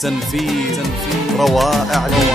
تنفيذ روائع لي،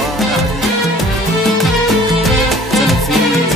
تنفيذ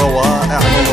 روائع لي،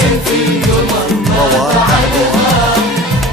تنفيذ روائع لي،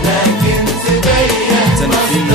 لكن تبين تنفيذ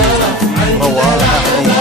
روائع لي.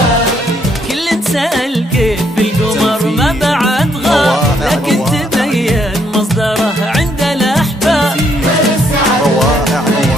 كل سأل كيف القمر ما بعد غاب، لكن تبين مصدره عند الأحباب. روائع لي،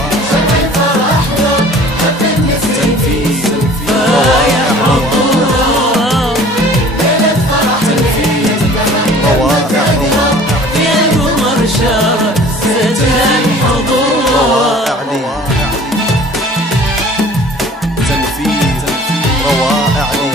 تنفيذ روائع لي، تنفيذ روائع لي، يا القمر شارك سجل حضور روائع لي، تنفيذ روائع لي،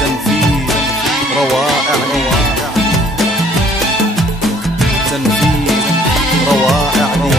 تنفيذ روائع لي، تنفيذ روائع لي،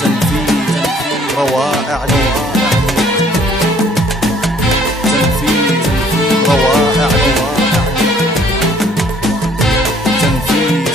تنفيذ روائع لي، تنفيذ روائع لي، تنفيذ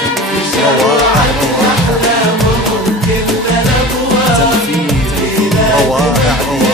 روائع لي، أحلامهم كل الأبواب، تنفيذ روائع لي،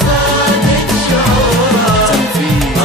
صادق شعورها تنفيذ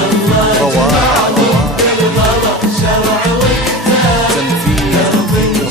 روائع لي، بالغلط شرع وكتاب، تنفيذ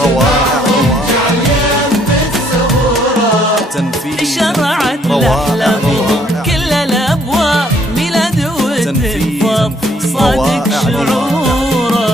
روائع لي، عليهم بالسهورة تنفيذ شرعت لأحلامهم كل الأبواب، ميلاد وتنفاض صادق شعوره.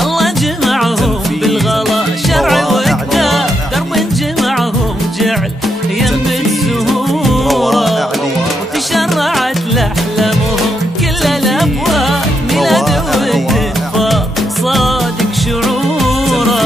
الله جمعهم بالغلا شرع وكتاب، درب جمعهم جعل ينبت زهوره. وتشرعت لأحلامهم كل الأبواب، ميلاد وتنفاض صادق شعوره.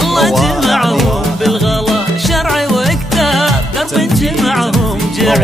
الله جمعهم بالغلا شرع وكتاب، درب جمعهم جعل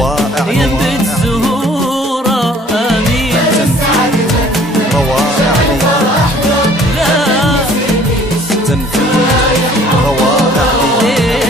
ينبت زهوره. آمين روائع لي، تنفيذ روائع لي،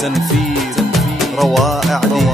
تنفيذ روائع لي،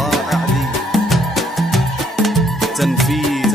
تنفيذ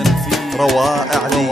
روائع لي،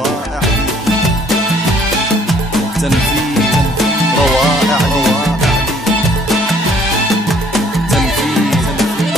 تنفيذ روائع لي، تنفيذ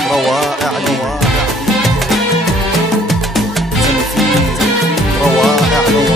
روائع لي، تنفيذ روائع لي، تنفيذ روائع لي، تنفيذ روائع لي،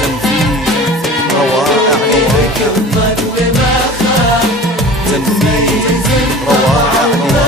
تنفيذ روائع لي، كمل بما خاب تنفيذ روائع لي،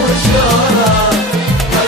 وشورى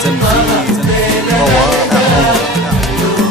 تنفيذ روائع لي،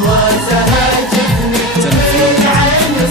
وزها جفني تنفيذ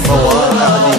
روائع لي،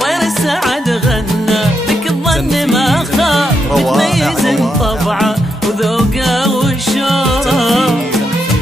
طير السعد غنى بك الظن ما خاب، متميز طبعه وذوقه وشوره.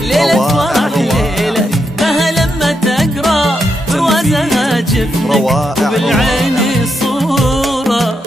ليلة فرح ليلة بها لما تقرا، بروازها جفنك وبالعين صورة.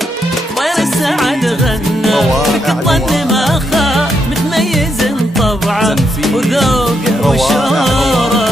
طير السعد غنى بك الظن ما خاب، متميز طبعه وذوقه وشوره.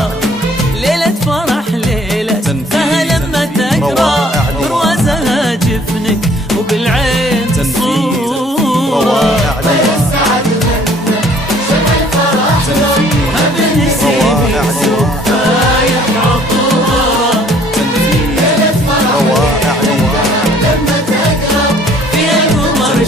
ليلة فرح ليلة بها لما تقرا، بروازها جفنك وبالعين صورة.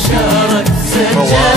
شارك سجل